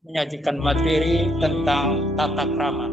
menyajikan materi tentang tata krama.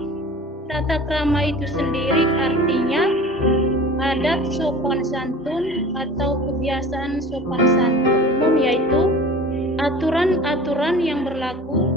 Tata krama itu sendiri artinya adat sopan santun atau kebiasaan sopan santun umum, yaitu aturan-aturan yang berlaku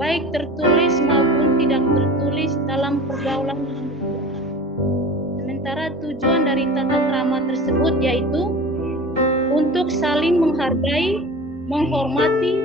baik tertulis maupun tidak tertulis dalam pergaulan manusia. Sementara tujuan dari tata krama tersebut yaitu untuk saling menghargai, menghormati,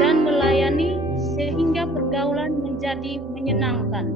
dan melayani sehingga pergaulan menjadi menyenangkan.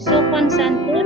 Sopan santun,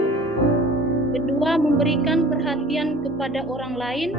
kedua, memberikan perhatian kepada orang lain,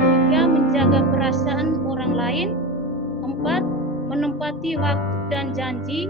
tiga, menjaga perasaan orang lain, empat, menempati waktu dan janji,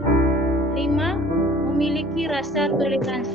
lima, memiliki rasa toleransi,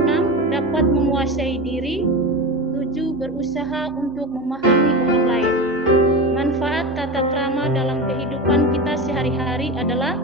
enam, dapat menguasai diri, tujuh, berusaha untuk memahami orang lain. Manfaat tata krama dalam kehidupan kita sehari-hari adalah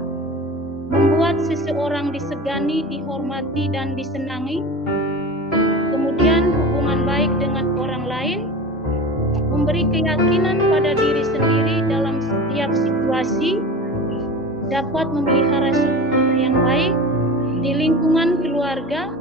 membuat seseorang disegani, dihormati, dan disenangi. Kemudian hubungan baik dengan orang lain, memberi keyakinan pada diri sendiri dalam setiap situasi, dapat memelihara suasana yang baik di lingkungan keluarga,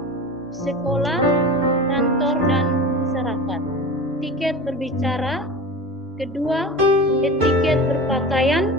sekolah, kantor, dan masyarakat. Etiket berbicara, kedua, etiket berpakaian,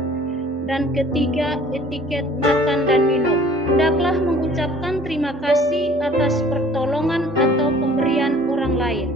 dan ketiga, etiket makan dan minum. Hendaklah mengucapkan terima kasih atas pertolongan atau pemberian orang lain.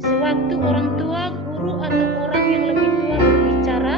Sewaktu orang tua, guru, atau orang yang lebih tua berbicara,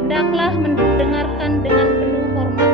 hendaklah mendengarkan dengan penuh hormat.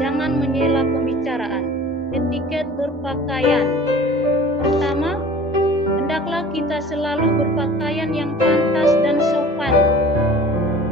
Jangan menyela pembicaraan. Etiket berpakaian. Pertama, hendaklah kita selalu berpakaian yang pantas dan sopan.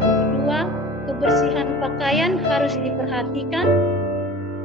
Kedua, kebersihan pakaian harus diperhatikan.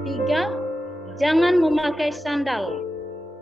Tiga, jangan memakai sandal.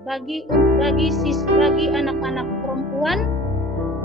Bagi anak-anak perempuan,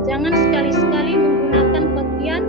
jangan sekali-sekali menggunakan pakaian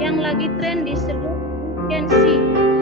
yang lagi tren disebut kensi,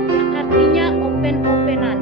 yang artinya open-openan,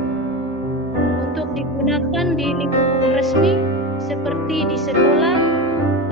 untuk digunakan di lingkungan resmi seperti di sekolah,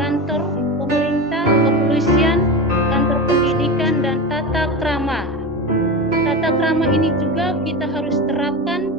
kantor pemerintah, kepolisian, kantor pendidikan, dan tata krama. Tata krama ini juga kita harus terapkan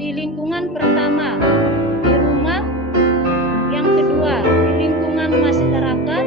di lingkungan pertama, di rumah, yang kedua di lingkungan masyarakat,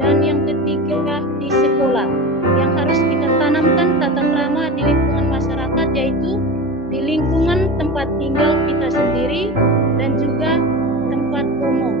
dan yang ketiga di sekolah. Yang harus kita tanamkan tata krama di lingkungan masyarakat yaitu di lingkungan tempat tinggal kita sendiri dan juga tempat umum.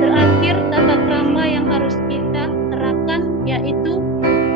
Terakhir, tata krama yang harus kita terapkan yaitu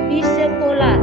di sekolah.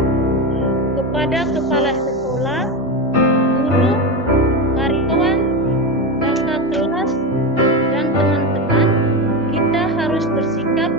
Kepada kepala sekolah, guru, karyawan, kakak kelas, dan teman-teman, kita harus bersikap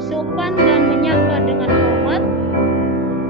sopan dan menyapa dengan hormat,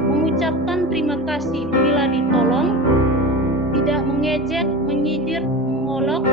mengucapkan terima kasih bila ditolong, tidak mengejek, menyindir, mengolok,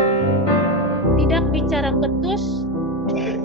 tidak bicara ketus,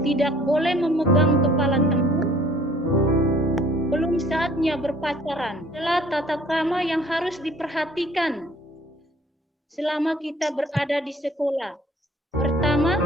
tidak boleh memegang kepala teman, belum saatnya berpacaran. Adalah tata krama yang harus diperhatikan selama kita berada di sekolah. Pertama,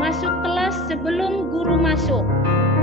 masuk kelas sebelum guru masuk,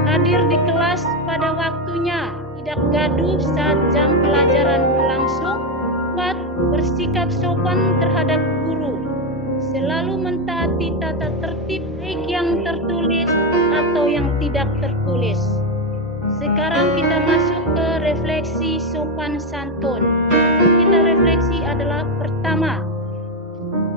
hadir di kelas pada waktunya, tidak gaduh saat jam pelajaran berlangsung. 4. Bersikap sopan terhadap guru, selalu mentaati tata tertib baik yang tertulis atau yang tidak tertulis. Sekarang kita masuk ke refleksi sopan santun. Kita refleksi adalah pertama,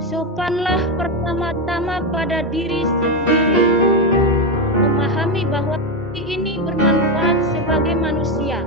sopanlah pertama-tama pada diri sendiri. Memahami bahwa diri ini bermanfaat sebagai manusia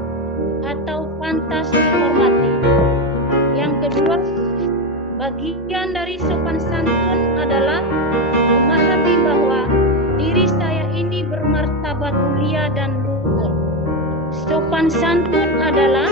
atau pantas dihormati. Yang kedua, bagian dari sopan santun adalah memahami bahwa diri saya ini bermartabat mulia dan luhur. Sopan santun adalah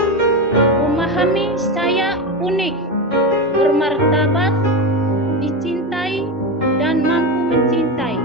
memahami saya unik, bermartabat, dicintai, dan mampu mencintai.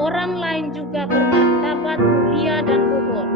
Orang lain juga bermartabat mulia dan luhur.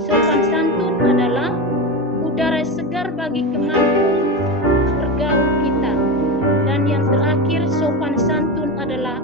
Sopan santun adalah udara segar bagi kemampuan bergaul kita. Dan yang terakhir, sopan santun adalah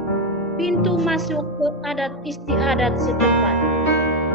pintu masuk ke adat istiadat setempat.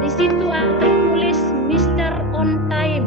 Di situ ada tertulis Mr. On Time,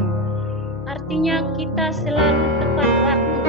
artinya kita selalu tepat waktu.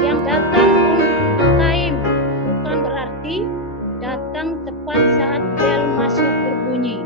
Yang datang on time bukan berarti datang tepat saat bel masuk berbunyi.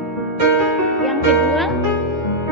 Yang kedua,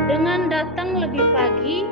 dengan datang lebih pagi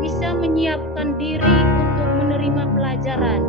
bisa menyiapkan diri untuk menerima pelajaran.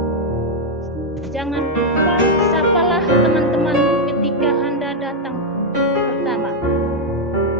Jangan lupa sapalah teman-temanmu ketika Anda datang pertama.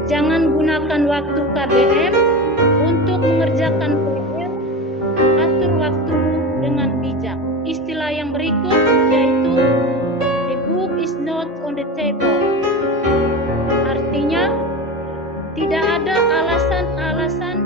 Jangan gunakan waktu KBM untuk mengerjakan PR. Atur waktumu dengan bijak. Istilah yang berikut yaitu the book is not on the table. Artinya tidak ada alasan-alasan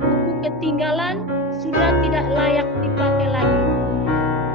buku ketinggalan sudah tidak layak dipakai lagi.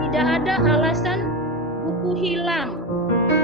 Tidak ada alasan buku hilang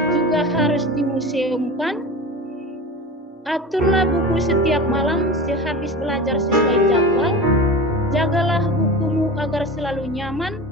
juga harus dimuseumkan. Aturlah buku setiap malam sehabis belajar sesuai jadwal. Jagalah bukumu agar selalu nyaman,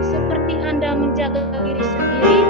seperti Anda menjaga diri sendiri.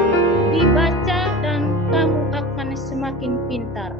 Dibaca dan kamu akan semakin pintar.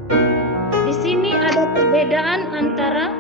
Di sini ada perbedaan antara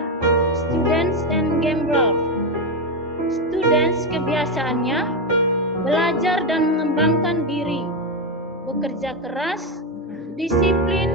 students and gamblers. Students kebiasaannya belajar dan mengembangkan diri, bekerja keras, disiplin,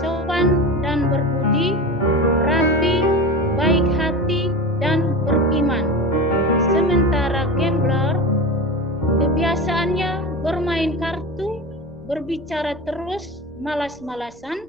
sopan dan berbudi, rapi, baik hati dan beriman. Sementara gambler kebiasaannya bermain kartu, berbicara terus, malas-malasan,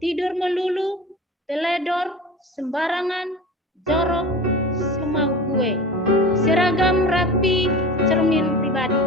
tidur melulu, teledor, sembarangan, jorok, semau gue. Seragam rapi, cermin pribadi.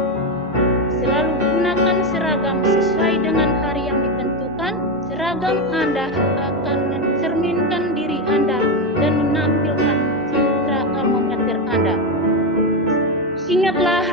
Selalu gunakan seragam sesuai dengan hari yang ditentukan. Seragam Anda akan mencerminkan diri Anda dan menampilkan citra alma mater Anda. Ingatlah,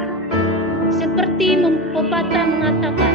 seperti pepatah mengatakan,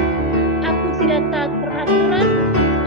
aku tidak taat peraturan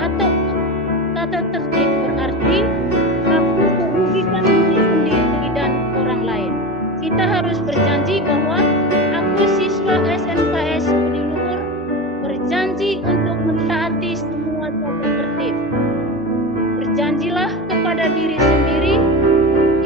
atau tata tertib berarti aku merugikan diri sendiri dan orang lain. Kita harus berjanji bahwa aku siswa SMKS Budi Luhur berjanji untuk mentaati semua tata tertib. Berjanjilah kepada diri sendiri,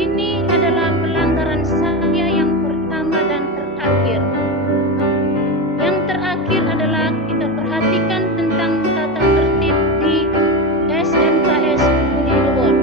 ini adalah pelanggaran saya yang pertama dan terakhir. Yang terakhir adalah kita perhatikan tentang tata tertib di SMKS Budi Luhur.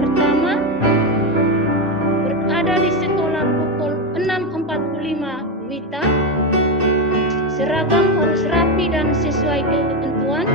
Pertama, berada di sekolah pukul 6.45 WITA. Seragam harus rapi dan sesuai ketentuan.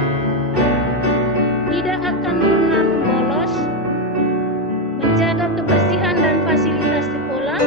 Tidak akan pernah bolos. Menjaga kebersihan dan fasilitas sekolah.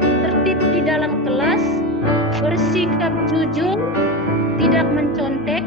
Tertib di dalam kelas. Bersikap jujur, tidak mencontek.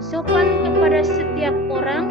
Sopan kepada setiap orang.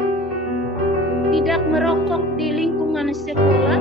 Tidak merokok di lingkungan sekolah.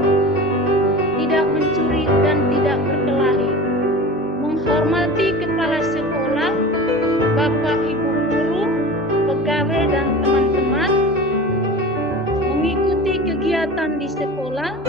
Tidak mencuri dan tidak berkelahi. Menghormati kepala sekolah, bapak ibu guru, pegawai dan teman-teman, mengikuti kegiatan di sekolah,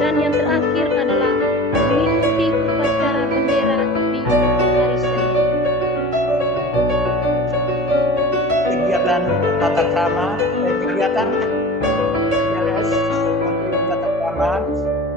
dan yang terakhir adalah mengikuti upacara bendera di hari Senin. Kegiatan tata krama dan kegiatan LS tata krama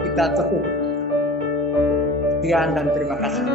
kita tutup. Sekian dan terima kasih.